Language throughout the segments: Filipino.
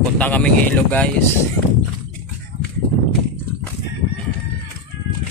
Punta kaming ilog guys.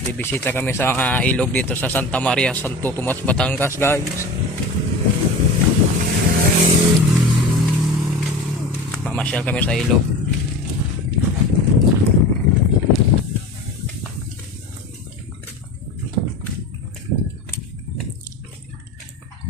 Bibisita kami sa ilog dito sa Santa Maria, Santo Tomas, Batangas guys. Mamasyal kami sa ilog.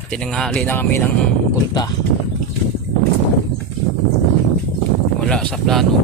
Tinanghali na kami ng punta. Wala sa plano.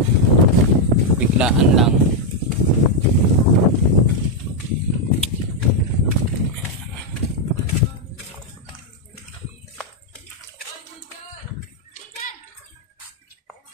Biglaan lang.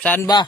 Saan ba?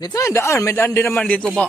Dito ang daan. May daan din naman dito ba?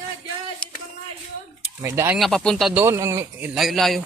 May daan nga papunta doon. Ang layo-layo.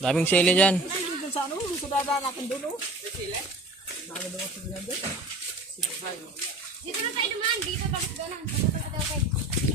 Daming sili dyan. Dito na tayo naman. Dito bakit ganun?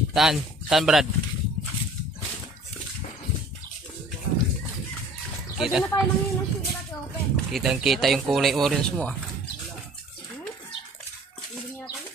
Saan? Saan Brad? Kita. Dito na tayo manginas yung ilat open. Kitang kita yung kulay orange mo ah. Hindi niya tayo.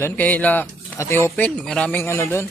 Doon kay Ate Opel, maraming ano doon.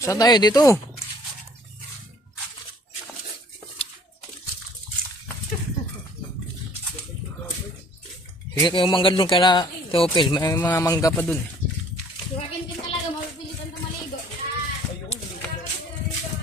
Saan tayo dito? Sige kayong mangga doon kay Ate Opel, may mga mangga pa doon. Siwakin kin talaga. Mapipilitan ka maligo.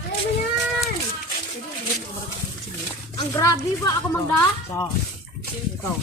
Ano mo yan? Ang grabe ba? Ako magda? Ikaw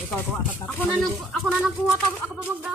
Ako na nagkuha tapos ako pa magda?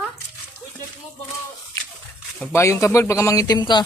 Magbayong ka Bird, baka mangitim ka.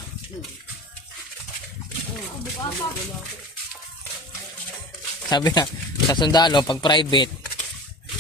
Sabi na, sa sundalo, pag private,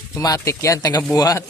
automatic yan, taga-buhat.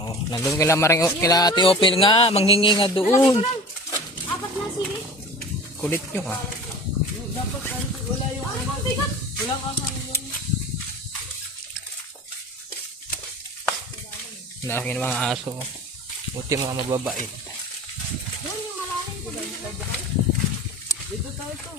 Oh, nandun kila Ate Opel nga, manghingi nga doon. Apat na sili. Kulit nyo ha. Laki ng mga aso. Buti mga mababait. Doon yung malalim ko dito. Dito tayo to.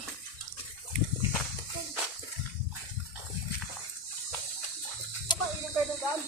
Apa ini kayo ng daan?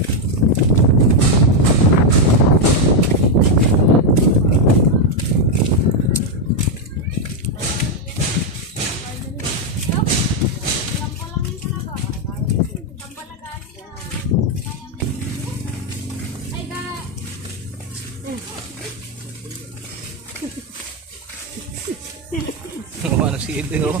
Ano si Ede oh.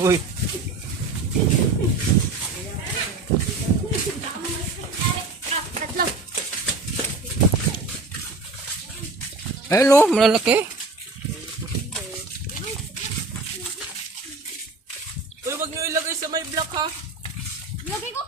Uy. Tatlo. Hello, malalaki. Uy, wag nyo ilagay sa may block ha. Lagi ko.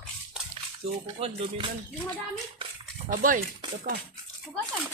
Suko ka, dominan. Yung madami. Abay, saka. Hugasan.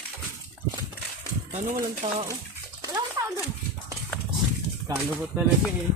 Paano walang tao? Wala akong tao doon. Kalubot talaga eh.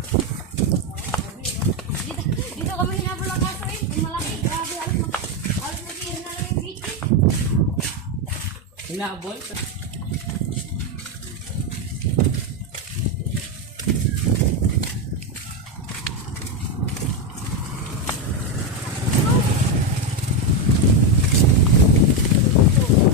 Dito kami hinabol ang kaso eh. Yung malaki. Grabe. Alas mag-iir na lang yung beach eh. Hinabol?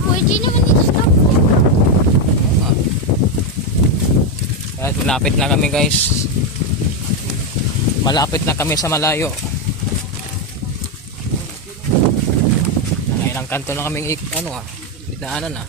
Pwede naman dito stop. Kahit malapit na kami guys. Malapit na kami sa malayo. Ilang kanto na kaming dinaanan ah.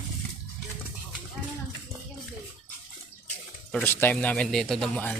First time namin dito dumaan.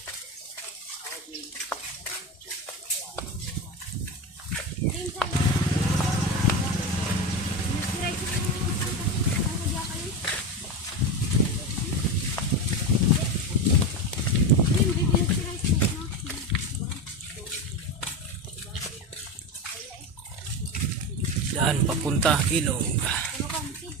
Daan papunta ilog. Ano ka, kid?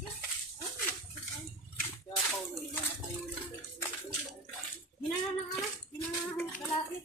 Hinana ng ano? Hinana ng kalapit.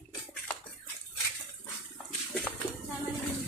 Sama na yung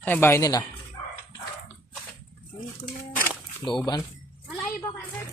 Saan yung bahay nila? Looban. malayo ba kaya, sir?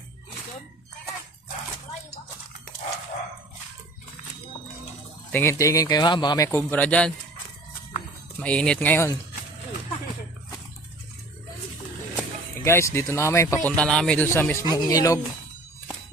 Tingin-tingin kayo ha, baka may kubra dyan. Mainit ngayon. Hey guys, dito na kami. Papunta na kami dun sa mismong ilog.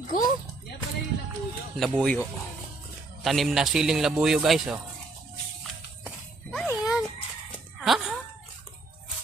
Go! Labuyo. Tanim na siling labuyo guys oh. Ano yan? Ha?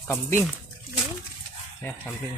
Kambing. Yeah, kambing.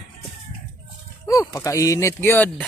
Pagkainit gyud.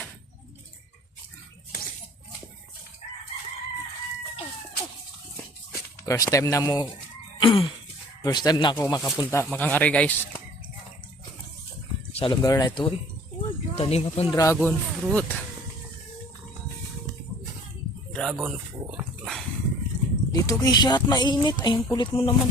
First time na mo first time na ako makangari guys sa lugar na ito eh. Tanim pa ng dragon fruit. Dragon fruit. Dito guys siya at mainit. Ay, ang kulit mo naman.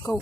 Ikaw.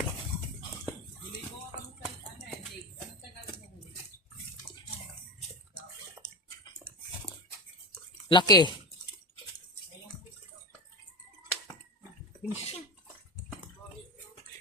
Laki.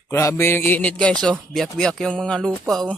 Grabe yung init guys oh. Biyak-biyak yung mga lupa oh.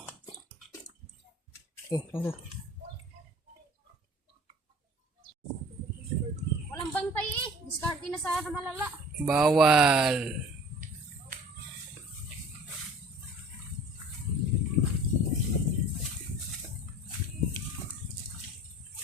Walang bantay eh. Discarte na sa malala. Bawal.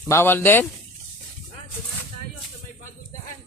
Bawal din?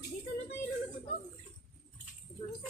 Dito na tayo luluto.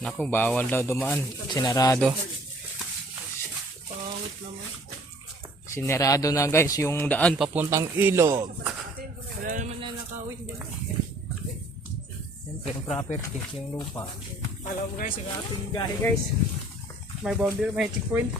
Naku, bawal daw dumaan. Sinarado. Pangit naman. Sinarado na guys yung daan papuntang ilog. Wala naman na nakawin dyan. Siyempre yung property, yung lupa. Alam mo guys, yung ating gahe guys. May boundary, may checkpoint.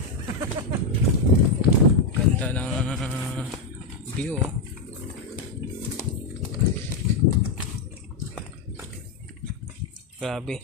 Ganda ng view oh. Grabe.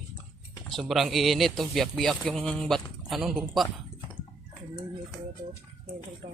Sobrang init oh. Biyak-biyak yung anong lupa.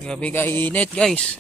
Grabe ka init guys.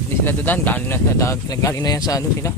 Hindi sila dadan. Galing na yan sa ano sila.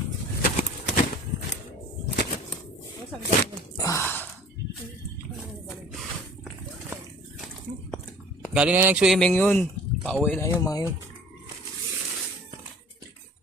Galing na nag-swimming yun. Pauwi na yung mga yun.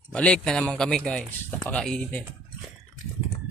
Balik na naman kami guys. Napakainit.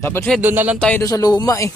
Dapat siya doon na lang tayo doon sa luma eh.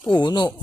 Puno.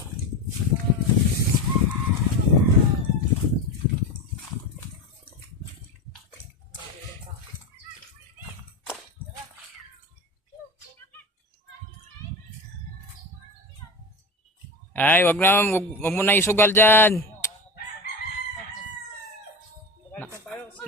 Ay, wag mo na isugal dyan.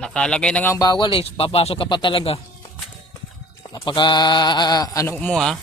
Nakalagay na nga ang bawal eh. Papasok ka pa talaga. Napaka ano mo ha.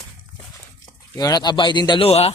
You're not abiding the law ha.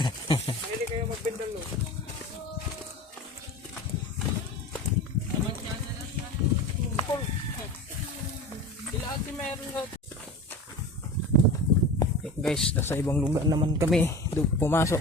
Hindi kayo magbendalo. Sila ate meron ha. Guys, nasa ibang lugar naman kami. Doon pumasok.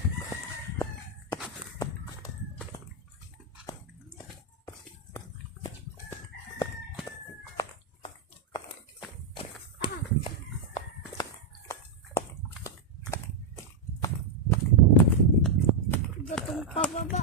Gatong pababa.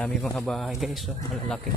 Dami mga bahay guys, so malalaki.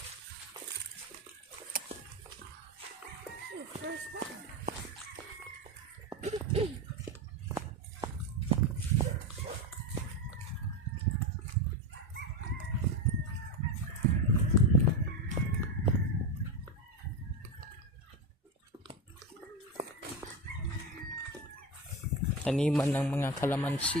taniman ng mga kalamansi.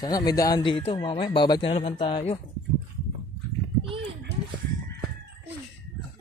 Sana may daan dito. Mamaya babalik na naman tayo.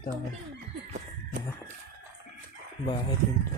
Ito. Bahay dito.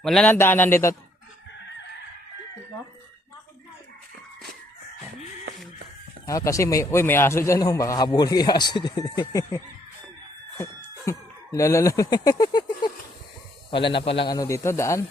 Wala nang daanan dito. Kasi may aso dyan, oh. Baka habulin yung aso dyan. Lala. Wala na palang ano dito, daan.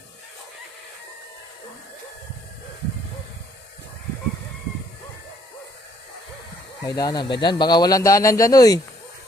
May daanan ba dyan? Baka walang daanan dyan, uy.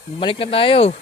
Bumalik na tayo.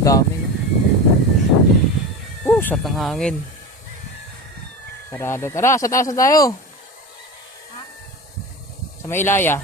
Dami. Shot ng hangin. Sarado. Tara, sa taas na tayo. Sa Maylaya.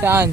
Saan?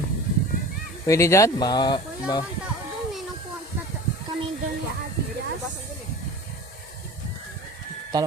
Pwede dyan? Wala ang tao doon. May nagpunta kanin doon ni Ate Jazz.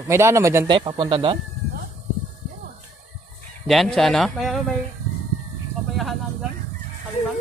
May daan naman dyan, te? Papunta doon? Dyan? Sa ano? May papayahan namin dyan. Kaliman.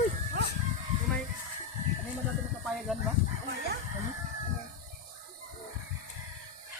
May natin papayagan ba?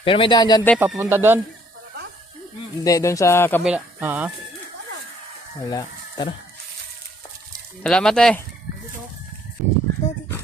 Pero may daan dyan, te? Papunta doon? Hindi, doon sa kabila. Wala. Tara. Salamat, eh.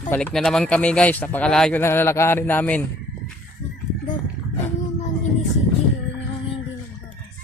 Balik na naman kami, guys. Napakalayo na lalakarin namin. Dad, ayun na ni si Gio. Yung hindi nagbabas.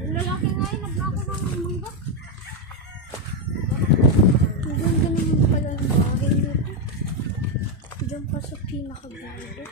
Yung lalaki nga yun, naglako ng mangga. Ang ganda naman pala ng bahay nito. Diyan pa sa pinakabayo.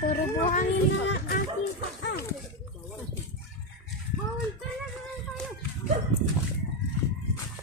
Puro buhangin na lang aking paa. Bawal talaga tayo.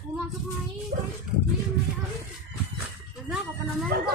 Pumasok na yun. Ngayon may ari. Wala ka pa naman ba?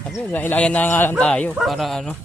Sabi, ilayan na nga lang tayo para ano.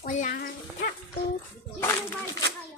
Wala ka. Sino nang bahay ko tayo?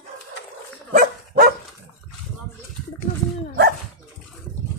Ba't mo ganun na?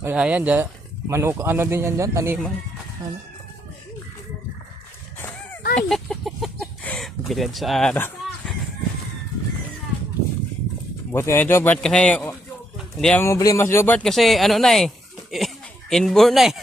Wala yan, dyan. Manok, ano din yan dyan, taniman. Ano? Ay! Bilad sa araw. Buti na Jobert kasi, hindi naman mo bili mas Jobert kasi ano na eh. Inborn na eh.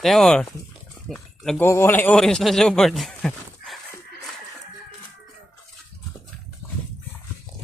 Tayo, nagkukulay orange na Jobert.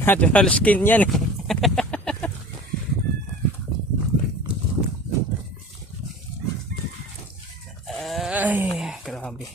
Natural skin yan eh. Ay, grabe.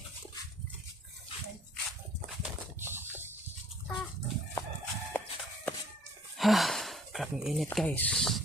Grabing init, guys.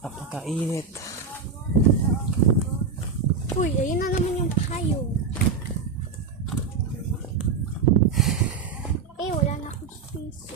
Napakainit. Uy, ayun na naman yung payong. Wala na akong space.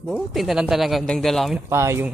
Buti na lang talaga dala kami ng payong.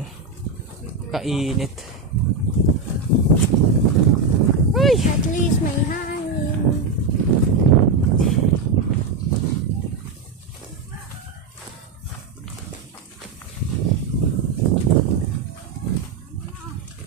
Kainit. Uy, at least may hangin.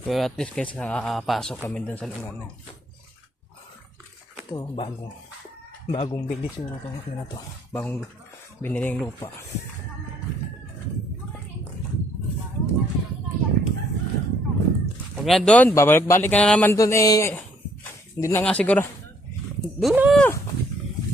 Pero at least guys, nakakapasok kami dun sa lungan. Ito, bagong bili siguro ito na to. Bagong biniling lupa. Huwag na doon, babalik-balik ka na naman doon eh. Hindi na nga siguro. Doon na!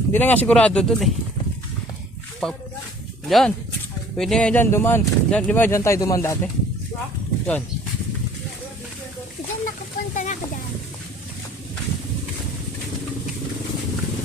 Hindi na nga sigurado doon eh. Diyan. Pwede nga dyan, dumaan. Diyan, di ba dyan tayo dumaan dati? Diyan. Diyan nakapunta na ako dyan.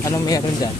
Anong meron dyan?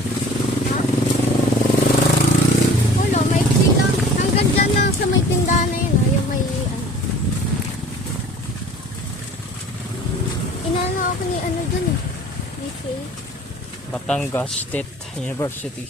Batangas State University.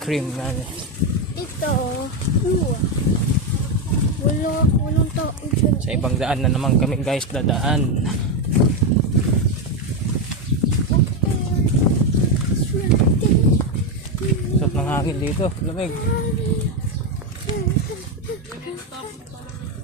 Cream man. Ito. Walang tao dyan. Sa ibang daan na naman kami guys dadaan. Sarap ng hangin dito. Lamig.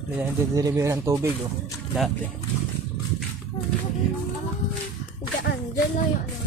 Deliver ng tubig oh. Dati. Dyan lang yung ano.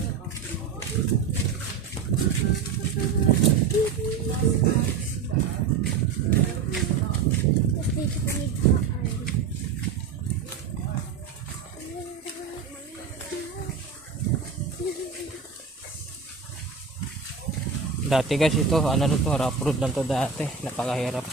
Dati guys ito, ano to, rough road lang to dati. Napakahirap.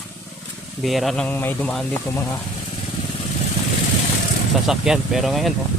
Bihira lang may dumaan dito mga sasakyan. Pero ngayon oh,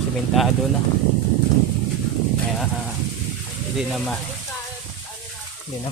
simentado na. Kaya hindi na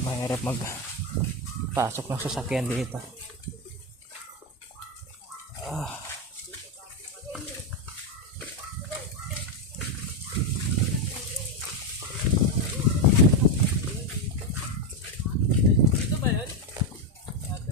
mahirap magpasok ng sasakyan dito.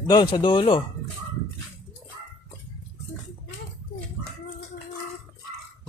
Doon sa dulo.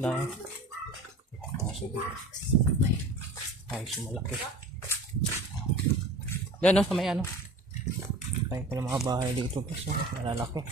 Dahil. Sige. Ayos malaki. Diyan no, sa may ano. Tayo pa ng mga bahay dito kasi malalaki.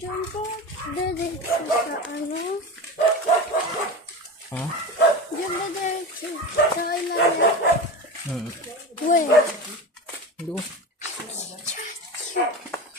Diyan po. Diretso sa ano. Ha? Diyan ba diretso sa ilalim? Wait. Doon.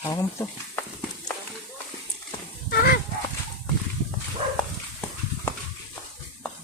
Ako mo to.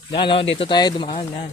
Yan o, dito tayo dumaan. Yan.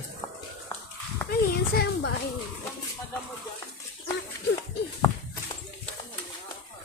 Ano yan sa yung bahay?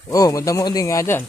Oh, madamo din nga dyan.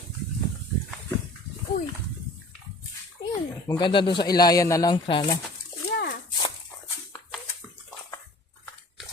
Uy. Ayun. Maganda doon sa ilayan na lang sana. Yeah.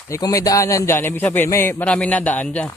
Eh kung may daanan dyan, ibig sabihin may maraming nadaan dyan.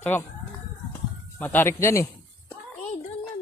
Saka matarik dyan eh. Eh, doon yan.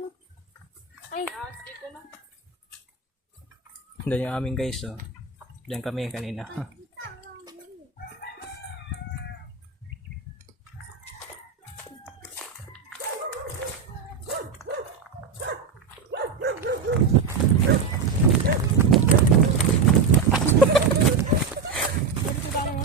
Ay. Doon yung amin guys oh. Diyan kami kanina.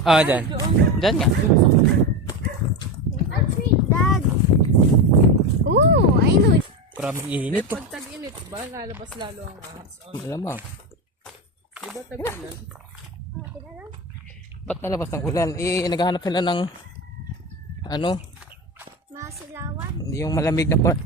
Ah, dyan. Dyan nga. Dad. Oh, I know. Grabe init oh. Pag tag-init ba, nalabas lalo ang ahas? Malamang. Di ba tag-init? Ba't nalabas ng ulan? Eh, naghahanap sila ng ano, Masilawan. yung malamig na part.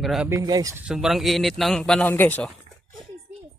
Grabe guys, sobrang init ng panahon guys oh. What is this?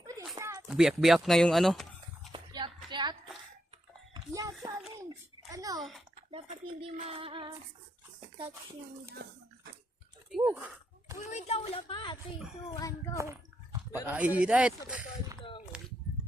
What is that? Biyak-biyak na yung ano. Yat. Yeah, challenge. Ano? Dapat hindi ma-touch yung Woo! Uy, wait lang, wala pa. 3, 2, 1, go. Pakainit.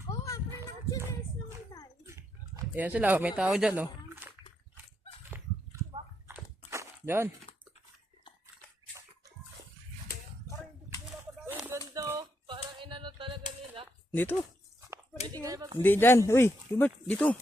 Oo nga, pero nakachilis naman tayo. Ayan sila, may tao dyan oh. Dyan. Parang inano talaga nila. Dito. Hindi dyan. Uy, Hubert, dito.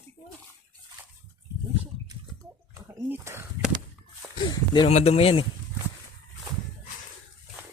Pakainit. Hindi naman dumi yan eh.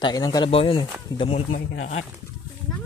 Tayo ng kalabaw yun eh. Damo naman yung kinakain.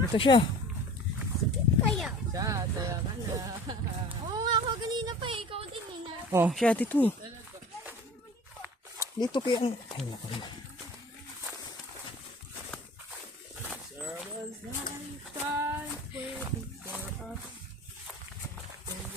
Ito siya. Kaya. Siya, saya ka na. Oo nga, ako kanina pa eh. Ikaw din eh. Na. Oh, siya dito. Dito kaya. Ay, naku na.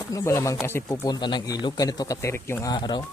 Ano ba naman kasi pupunta ng ilog? Ganito katirik yung araw.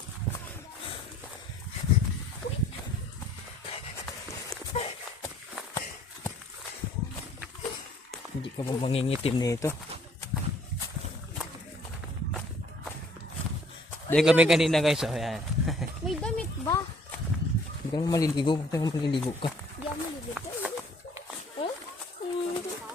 Hindi ka ba mangingitim nito? Diyan kami kanina guys. Oh, yan. May damit ba? Hindi ka naman maliligo. Bakit naman maliligo ka? Di ako malilito. Eh?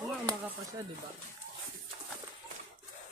Umama pa siya, di ba?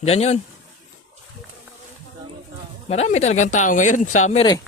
Diyan yun. Marami talagang tao ngayon. Summer eh.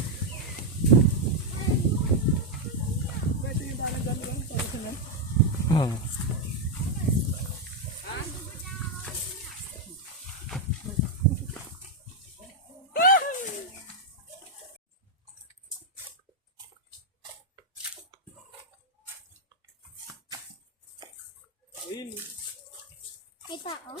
May tao?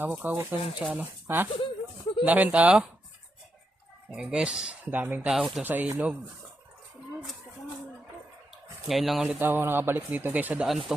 Hawak-hawak ka lang sa ano. Ha? Daming tao? Eh guys, daming tao to sa ilog. Ngayon lang ulit ako nakabalik dito guys sa daan to.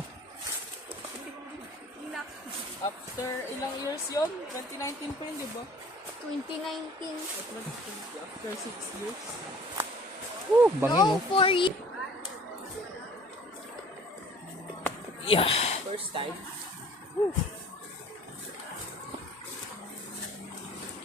After ilang years yun? 2019 pa yun, di ba? 2019. After 6 years. Bangin No, no? 4 years. Yeah. First time.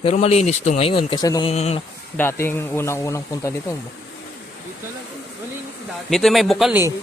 Pero malinis to ngayon kasi nung dating unang-unang punta dito. Dito lang. Malinis dati. Dito may bukal eh.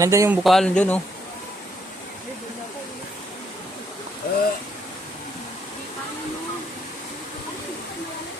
Nandiyan yung bukal dyan oh.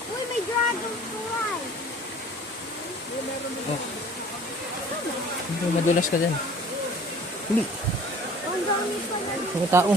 Uy, may dragonfly. Hindi, madulas ka dyan. Hindi. Ang dami pa na. Mga tao.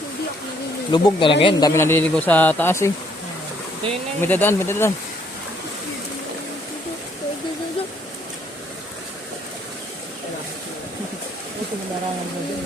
Hindi ako nililigo. Lubog talaga yan. Dami naliligo sa taas eh. Ito yun na. May dadaan, may dadaan. Ito mo narangan mo din.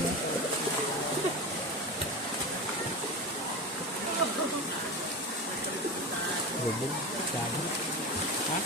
Lubog. Sabi. Ha?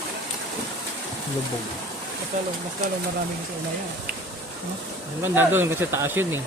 Lubog. Mas lalong maraming sa una yan. Ang ganda doon kasi taas yun eh.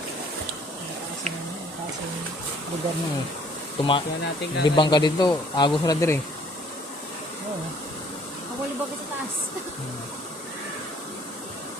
Taas yung lugar mo. Tuma natin Bibang ka dito, agos na dire. Oo. Ako libag sa taas.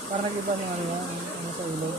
Parang nag-iba yung ano yan, ano sa ilog.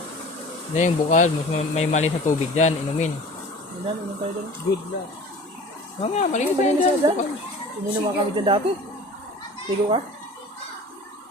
Na yung bukal, may mali sa tubig dyan, inumin. Ilan, inom tayo doon? Good na. Oo nga, mali sa Malinis dyan. na dyan. Ininom mga kami dyan dati. Tigo ka?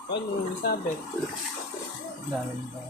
Ano, sabit. Dami ba?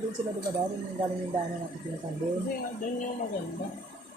Doon sila dumadaan. Yung galing yung daanan natin pinatang doon. Hindi, doon yung maganda.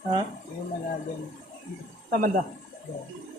Ha? Yung malalim. Tamanda.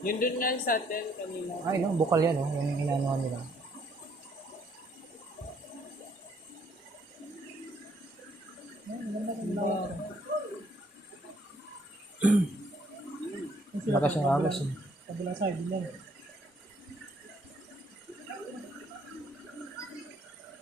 Yun doon nga sa atin kanina. Ay no, bukal yan oh, yung inanuhan nila. Lakas yung agos eh. Kabilang side din yan.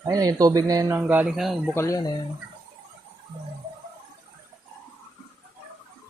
Ayun, yung tubig na yun ang galing sa bukal yan eh.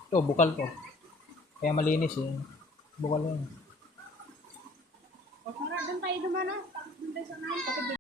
Ito, bukal to. Kaya malinis eh. Bukal yan. Doon tayo dumana. Doon tayo sa namin.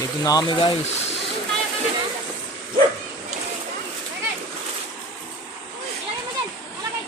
Dito na kami guys. Ilagay mo dyan. Ilagay.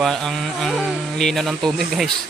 Ang lino ng tubig guys.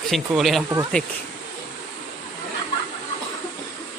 Kasing kulay ng putik.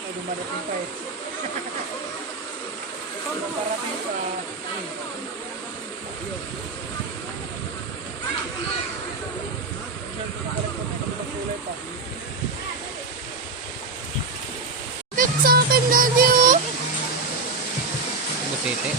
Ay, dumarating pa eh. Parating sa... Bakit sa akin daddy oh? Butete.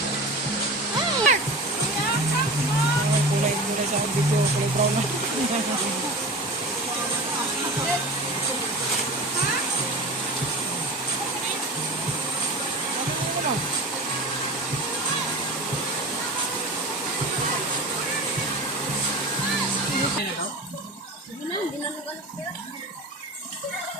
May kulay sa video, kulay brown na.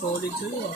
Solid sa'yo.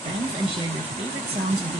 Friends and share your favorite songs with